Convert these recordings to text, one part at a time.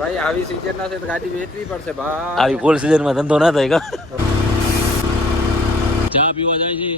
ભાઈ આવી સીઝન ના છે તો ગાડી વેચવી પડશે ભાઈ. આવી ફૂલ સીઝનમાં ધંધો ના થાય કા. ચા પીવા જાય છે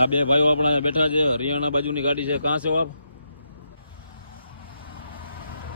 આ બે ભાઈઓ આપણા બેઠા છે. હરિયાણા બાજુની ગાડી છે. કાં છે બાપ?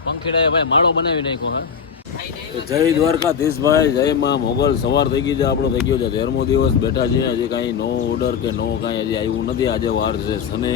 પંખીડાએ ભાઈ માળો બનાવી નાખ્યો. હા, જય દ્વારકાધીશભાઈ, જય માં મોગલ. સવાર થઈ ગઈ છે, આપણો થઈ ગયો છે 13મો દિવસ. બેઠા છીએ, હજી કાંઈ નો ઓર્ડર કે નો કાંઈ હજી આવ્યું નથી. આજે વાર છે શનિ,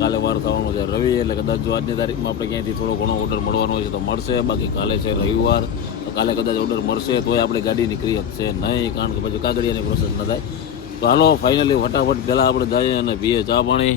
કાલે વાર થવાનો છે રવિ, એટલે કદાચ જો આજની તારીખમાં આપણે ક્યાંયથી થોડો ઘણો ઓર્ડર મળવાનો હોય છે તો મળશે. બાકી કાલે છે રવિવાર, તો કાલે કદાચ ઓર્ડર મળશે તોય આપણે ગાડી નીકળી શકશે નહીં, કારણ કે પછી કાગળિયાની પ્રોસેસ ન થાય. તો હાલો ફાઇનલી ફટાફટ પહેલાં આપણે જઈએ અને પીએ ચા પાણી.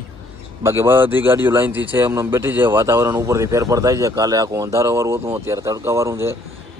બાકી બધી ગાડીઓ લાઈનથી છે એમને બેઠી છે. વાતાવરણ ઉપરથી ફેરફાર થાય છે. કાલે આખું અંધારાવાળું હતું, અત્યારે તડકાવાળું છે.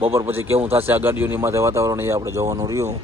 બપોર પછી કેવું થશે આ ગાડીઓની માથે વાતાવરણ, એ આપણે જોવાનું રહ્યું.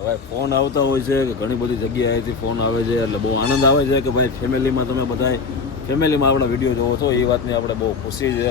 હવે ફોન આવતા હોય છે કે ઘણી બધી જગ્યાએથી ફોન આવે છે, એટલે બહુ આનંદ આવે છે કે ભાઈ ફેમિલીમાં તમે બધાય ફેમિલીમાં આપણા વિડીયો જોવો છો. એ વાતની આપણે બહુ ખુશી છે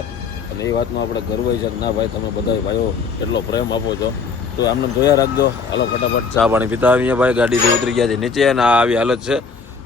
અને એ વાતનો આપણે ગર્વ છે કે ના ભાઈ તમે બધા ભાઈઓ એટલો પ્રેમ આપો છો. તો આમને જોયા રાખજો. હાલો ફટાફટ ચા પાણી પીતા આવીએ. ભાઈ ગાડીથી ઉતરી ગયા છે નીચે અને આ આવી હાલત છે.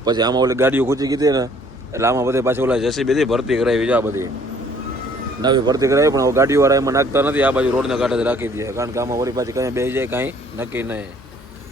પછી આમાં ઓલી ગાડીઓ ખૂચી ગઈ ને, એટલે આમાં બધે પાછી ઓલા જેસીબીથી ભરતી કરાવી છે. આ બધી નવી ભરતી કરાવી, પણ ગાડીવાળા એમાં નાખતા નથી. આ બાજુ રોડના કાંઠે રાખી દે, કારણ કે આમાં વળી પાછી કંઈ બેસી જાય કાંઈ નક્કી નહીં.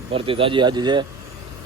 ભરતી તાજી હાજી છે.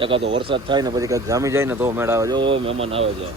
એકાદો વરસાદ થાય ને પછી કંઈક જામી જાય ને તો મેળ આવે. જો મહેમાન આવે છે,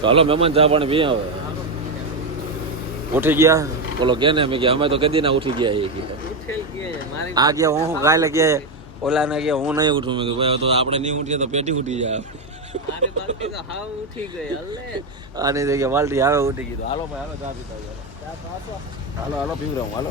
તો હાલો મહેમાન ચા પાણી પી આવે. ઉઠી ગયા બોલો કે ને મેં કે અમે તો કદી ના ઉઠી ગયા. એ આ ગયા હું કાલે કે ઓલા ને કે હું નહીં ઉઠું. મેં કીધું ભાઈ તો આપણે નહીં ઉઠીએ તો પેટી ઉઠી જાય. આની જગ્યાએ બાલ્ટી આવે ઉઠી ગઈ. હાલો ભાઈ હાલો ચા પીતા હાલો હાલો પીવરાવું. હાલો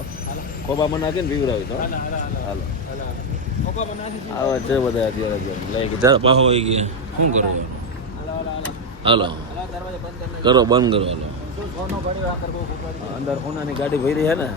ખોબા મને નાખીને પીવરાવી તો હાલો આવે છે બધા અત્યારે લઈ કે જા પાહો હોય ગયા. શું કરવું? હાલો કરો બંધ કરો. હાલો અંદર સોનાની ગાડી ભરી છે ને,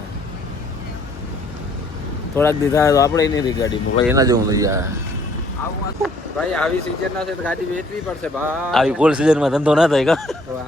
થોડાક દી થાય તો આપણે નહીં રહી ગાડીમાં ભાઈ, એના જેવું નહીં જાય. ભાઈ આવી સીઝન ના છે તો ગાડી વેચવી પડશે ભાઈ. આવી ફૂલ સીઝનમાં ધંધો ના થાય કા.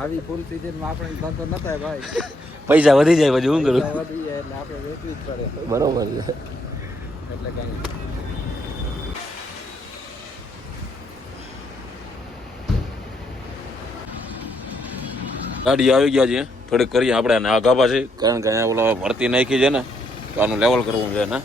આવી ફૂલ સીઝન માં આપણે ધંધો ન થાય ભાઈ. પૈસા વધી જાય પછી શું કરું? વધી જાય એટલે આપણે વેચવી જ પડે. બરોબર છે. એટલે કઈ ગાડી આવી ગયા છે. થોડીક કરીએ આપણે આને આઘા પાછી, કારણ કે અહીંયા ઓલા ભરતી નાખી છે ને, તો આનું લેવલ કરવું છે ને.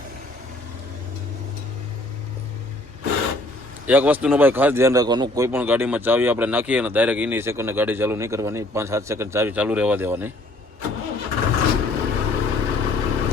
એક વસ્તુનું ભાઈ ખાસ ધ્યાન રાખવાનું, કોઈ પણ ગાડીમાં ચાવી આપણે નાખીએ ને ડાયરેક્ટ એની સેકન્ડને ગાડી ચાલુ નહીં કરવાની. 5-7 સેકન્ડ ચાવી ચાલુ રહેવા દેવાની.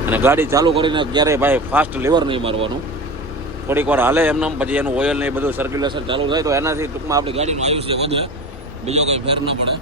અને ગાડી ચાલુ કરીને ક્યારેય ભાઈ ફાસ્ટ લીવર નહીં મારવાનું. થોડીક વાર હાલે એમને, પછી એનું ઓઇલ ને એ બધું સર્ક્યુલેશન ચાલુ થાય તો એનાથી ટૂંકમાં આપણી ગાડીનું આયુષ્ય વધે, બીજો કંઈ ફેર ના પડે.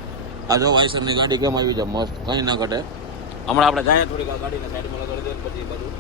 આ જો વાઇસરની ગાડી કેમ આવી છે મસ્ત, કંઈ ના ઘટે. હમણાં આપણે જાય થોડીક આ ગાડીને સાઈડમાં લગાડી દે પછી બધું.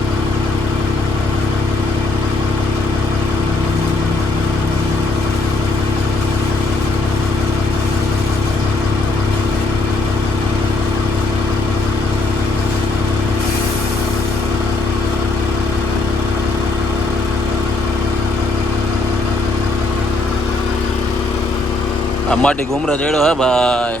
આ માટી ઘૂમરા ચડ્યો હે ભાઈ,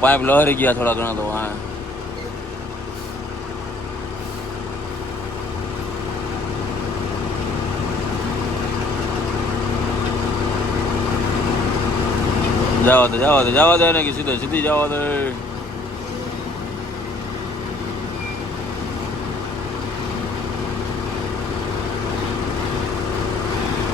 પાઇપ લહરી ગયા થોડા ઘણા તો. હા જવા દે ને કે સીધી જવા દે.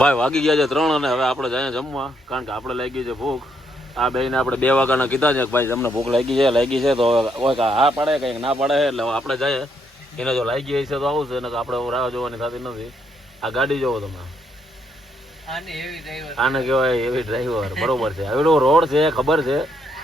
ભાઈ વાગી ગયા છે 3 અને હવે આપણે જાય જમવા, કારણ કે આપણે લાગી છે ભૂખ. આ બેને આપણે 2 વાગ્યાના કીધા છે કે ભાઈ તમને ભૂખ લાગી છે તો હોય હા પાડે કંઈક ના પાડે, એટલે આપણે જાય. એને જો લાગી ગઈ છે તો આવું છે ને આપણે રાહ જોવાની થતી નથી. આ ગાડી જોવો તમે, આને કહેવાય એવી ડ્રાઈવર. બરોબર છે. હવે રોડ છે ખબર છે,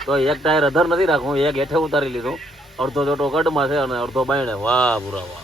તો એક ટાયર અધર નથી રાખવું, એક હેઠે ઉતારી લીધું. અડધો ચોટો કડમાં છે અને અડધો બાયણે. વાહ પૂરા વાહ.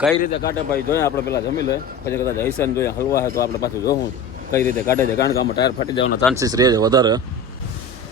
કઈ રીતે કાઢે ભાઈ જોઈએ આપણે પેલા જમી લે, પછી કદાચ હૈસાને જોઈએ હલવા છે તો આપણે પાછું જોવું કઈ રીતે કાઢે છે, કારણ કે આમાં ટાયર ફાટી જવાના ચાન્સીસ રહે છે વધારે.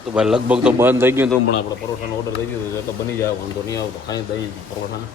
તો ભાઈ લગભગ તો બંધ થઈ ગયું તો પણ આપણે પરોઠાનો ઓર્ડર થઈ ગયો છે એટલે બની જાય વાંધો નહીં આવતો ખાઈ દહીં પરોઠા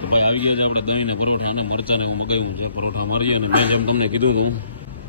તો ભાઈ આવી ગયા છે આપણે દહીં ને પરોઠા અને મરચાં ને હું મગાવ્યું છે પરોઠા મારીએ અને મેં જેમ તમને કીધું હતું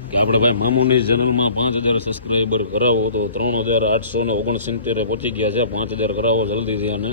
કે આપણે ભાઈ મામુની ચેનલમાં 5000 સબસ્ક્રાઈબર કરાવો તો 3869 પહોંચી ગયા છે 5000 કરાવો જલ્દીથી અને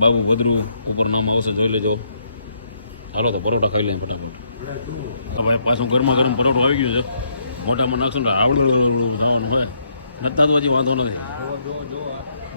બાબુ ભદ્રુ ઉપર નામ આવશે જોઈ લેજો ચાલો તો પરોઠા ખાઈ લઈએ ફટાફટ તો ભાઈ પાછું ગરમા ગરમ પરોઠો આવી ગયો છે મોટામાં નાખશું ને આવડું થવાનું હોય નતા તો હજી વાંધો નથી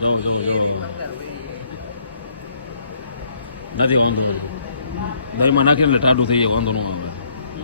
જો નથી વાંધો નથી દહીંમાં નાખીને ટાઢું થઈ જાય વાંધો ન આવે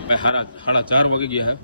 ભાઈ 4:30 વાગી ગયા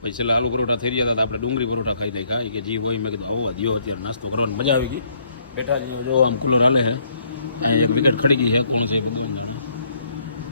પછી છેલ્લા આલુ પરોઠા થઈ રહ્યા હતા આપણે ડુંગળી પરોઠા ખાઈ નાખ્યા કે જી હોય મેં કીધું આવવા દો અત્યારે નાસ્તો કરવાની મજા આવી ગઈ બેઠા જો આમ કુલર હાલે છે એક વિકેટ ખડી ગઈ છે કુલર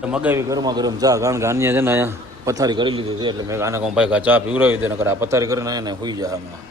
છે મગાવી ગરમા ગરમ ચા કારણ કે આની છે ને અહીંયા પથારી કરી લીધી છે એટલે મેં આના કહું ભાઈ ચા પીવડાવી દે નકર આ પથારી કરીને એને હોઈ જાય હમણાં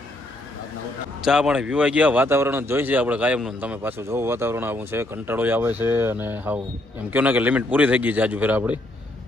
ચા પાણી પીવાઈ ગયા વાતાવરણ જોઈ છે આપણે કાયમનું તમે પાછું જોવું વાતાવરણ આવું છે કંટાળો આવે છે અને હાવ એમ કહો ને કે લિમિટ પૂરી થઈ ગઈ છે આજુ ફેર આપણી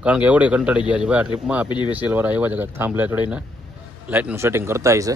કારણ કે એવડી કંટાળી ગયા છે ભાઈ આ ટ્રીપમાં PGVCL વાળા એવા જગ્યાએ થાંભલે ચડીને લાઇટનું સેટિંગ કરતા છે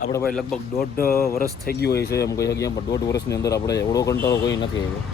આપણે ભાઈ લગભગ 1.5 વર્ષ થઈ ગયું હોય છે એમ કહી શકીએ પણ 1.5 વર્ષની અંદર આપણે એવડો કંટાળો કોઈ નથી આવ્યો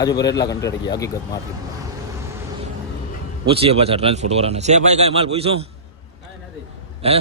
આજુ ફેર એટલા કંટાળી ગયા હકીકતમાં આ ટ્રીપમાં પૂછીએ પાછા ટ્રાન્સપોર્ટ વાળાને છે ભાઈ કાંઈ માલ પૂછો હે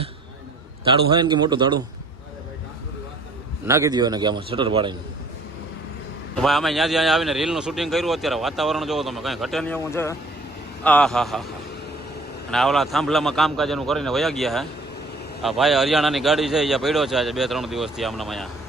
તાળું હોય ને કે મોટું તાળું નાખી દો ને કે આમાં શટર પાડીને તો ભાઈ અમે ત્યાંથી અહીંયા આવીને રીલનું શૂટિંગ કર્યું અત્યારે વાતાવરણ જોવો તમે કાંઈ ઘટે નહીં એવું છે હા અને આવલા થાંભલામાં કામકાજ એનું કરીને વયા ગયા હે આ ભાઈ હરિયાણાની ગાડી છે અહીંયા પડ્યો છે આજે 2-3 દિવસથી આમનામ અહીંયા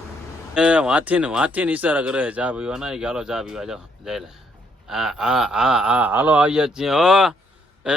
એ વાંથીને ઈશારા કરે ચા પીવા ના કે હાલો ચા પીવા જાઓ જઈ લે હા હાલો આવીએ છીએ હો એ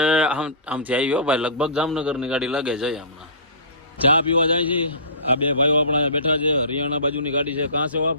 આમથી આવ્યો ભાઈ લગભગ જામનગરની ગાડી લાગે છે હમણાં ચા પીવા જાય છે આ બે ભાઈઓ આપણા બેઠા છે હરિયાણા બાજુની ગાડી છે કાં છે બાપ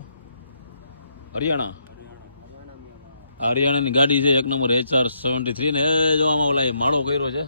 હરિયાણા આ હરિયાણાની ગાડી છે 1 નંબર HR73 ને એ જોવામાં ઓલા માળો કર્યો છે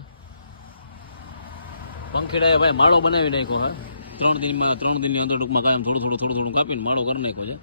પંખીડાએ ભાઈ માળો બનાવી નાખ્યો હા 3 દિનની અંદર ટૂંકમાં કાયમ થોડું કાપીને માળો કરી નાખ્યો છે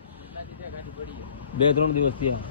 2-3 દિવસ થયા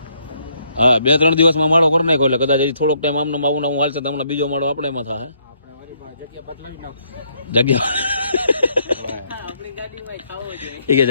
હા 2-3 દિવસમાં માળો કરી નાખ્યો એટલે કદાચ હજી થોડોક ટાઈમ આમનો આવું હું હાલશે તમને બીજો માળો આપણે એમાં થાય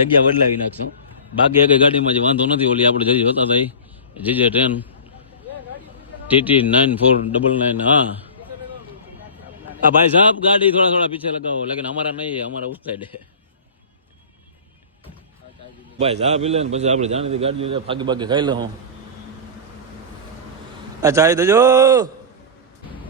જગ્યા બદલાવી નાખશું બાકી એક ગાડીમાં જે વાંધો નથી ઓલી આપણે જજી હતા હતા જીજે ટ્રેન TT 9499 હા ભાई साहब गाड़ी थोड़ा पीछे लगाओ लेकिन हमारा नहीं है हमारा उस साइड है भाई साहब पी लेने પછી આપણે જાણીતી ગાડીઓ છે ફાકી બાકી ખાઈ લે હું આ ચાય દેજો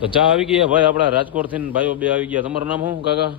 તો ચા આવી ગઈ ભાઈ આપણા રાજકોટ થી ભાઈઓ બે આવી ગયા તમારું નામ શું કાકા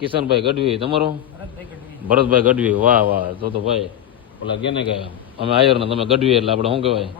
કિશનભાઈ ગઢવી તમારું ભરતભાઈ ગઢવી વાહ તો ભાઈ ઓલા કેને કે અમે આયર ને તમે ગઢવી એટલે આપણે શું કહેવાય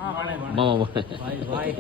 મામા ભાઈ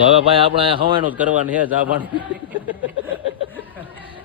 હવે ભાઈ આપણે હવાનું જ કરવાની છે ચા પાણી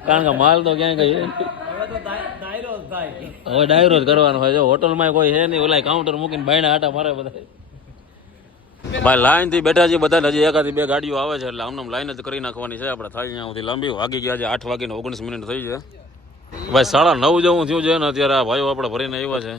કારણ કે માલ તો ક્યાંય કઈ હવે ડાયરો જ કરવાનો હોય જો હોટલમાં કોઈ છે નહીં ઓલા કાઉન્ટર મૂકીને ભાઈના આટા મારે બધા ભાઈ લાઈન થી બેઠા છે બધા હજી 1-2 ગાડીઓ આવે છે એટલે આમને લાઈન જ કરી નાખવાની છે આપણે થાય અહીંયા સુધી લાંબી વાગી ગયા છે 8 વાગીને 19 મિનિટ થઈ છે ભાઈ 9:30 જેવું થયું છે ને અત્યારે આ ભાઈઓ આપણે ભરીને આવ્યા છે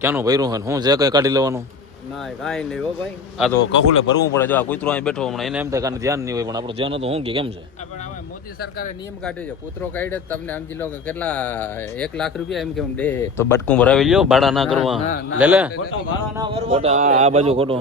ક્યાંનું ભર્યું હોય હું જે કંઈ કાઢી લેવાનું ના કાંઈ નહીં હો ભાઈ આ તો કહુલે ભરવું પડે જો આ કૂતરો અહીં બેઠો હમણાં એને એમ થાય કાને ધ્યાન નહીં હોય પણ આપણું ધ્યાન હતું હું કે કેમ છે મોદી સરકારે નિયમ કાઢ્યો છે કૂતરો કાઢે તમને સમજી લો કે કેટલા 1 લાખ રૂપિયા એમ કેમ દે તો બટકું ભરાવી લ્યો ભાડા ના કરવા લે ખોટા આ બાજુ ખોટો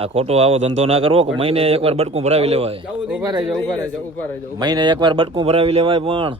આ ખોટો આવો ધંધો ના કરવો કે મહિને એકવાર બટકું ભરાવી લેવાય ઉભા રહેજો મહિને એકવાર બટકું ભરાવી લેવાય પણ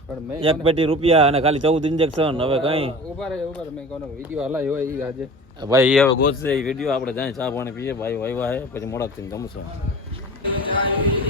1 પેટી રૂપિયા અને ખાલી 14 ઇન્જેક્શન હવે કઈ ઉભા રહેજો મેં કોનો વિડિયો હલાયો હોય એ આજે ભાઈ હવે ગોતશે એ વિડીયો આપણે જાય ચા પાણી પીએ ભાઈ આવ્યા હે પછી મોડકથી જમશું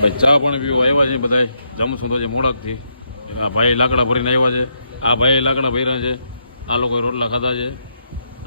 ભાઈ ચા પાણી પીવા આવ્યા છે બધા જમશું તો મોડકથી ભાઈ લાકડા ભરીને આવ્યા છે આ ભાઈ લાકડા ભર્યા છે આ લોકો રોટલા ખાધા છે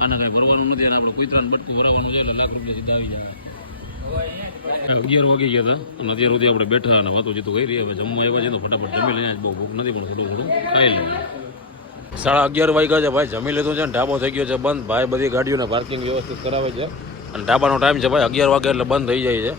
આને કઈ ભરવાનું નથી અને આપણે કુતરાને બટકું ભરવાનું છે એટલે લાખ રૂપિયા સીધા આવી જાય 11 વાગી ગયા હતા અને અત્યાર સુધી આપણે બેઠા અને વાતો જીતો કરી રહ્યા જમવા આવ્યા છે તો ફટાફટ જમી લઈએ બહુ ભૂખ નથી પણ થોડું ખાઈ લઈએ 11:30 વાગ્યા છે ભાઈ જમી લીધું છે ને ઢાબો થઈ ગયો છે બંધ ભાઈ બધી ગાડીઓને પાર્કિંગ વ્યવસ્થિત કરાવે છે અને ઢાબાનો ટાઈમ છે ભાઈ 11 વાગે એટલે બંધ થઈ જાય છે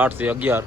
8 થી 11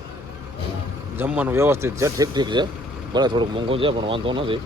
જમવાનું વ્યવસ્થિત છે ઠીક છે ભલે થોડુંક મોંઘું છે પણ વાંધો નથી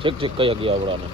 ઠીક કહી ગયા આપણાને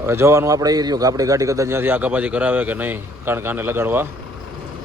હવે જવાનું આપણે એ રહ્યું કે આપણી ગાડી કદાચ ત્યાંથી આગાબાજી કરાવે કે નહીં કારણ કે આને લગાડવા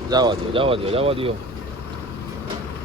જવા દો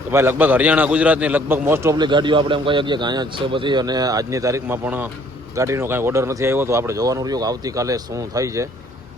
તો ભાઈ લગભગ હરિયાણા ગુજરાતની લગભગ મોસ્ટ ઓફલી ગાડીઓ આપણે એમ કહીએ કે અહીંયા જ છે બધી, અને આજની તારીખમાં પણ ગાડીનો કાંઈ ઓર્ડર નથી આવ્યો, તો આપણે જોવાનું રહ્યું કે આવતીકાલે શું થાય છે.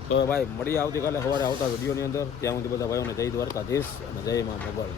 તો ભાઈ મળીએ આવતીકાલે સવારે આવતા વિડીયોની અંદર. ત્યાં સુધી બધા ભાઈઓને જય દ્વારકાધીશ અને જય મા મોગલ.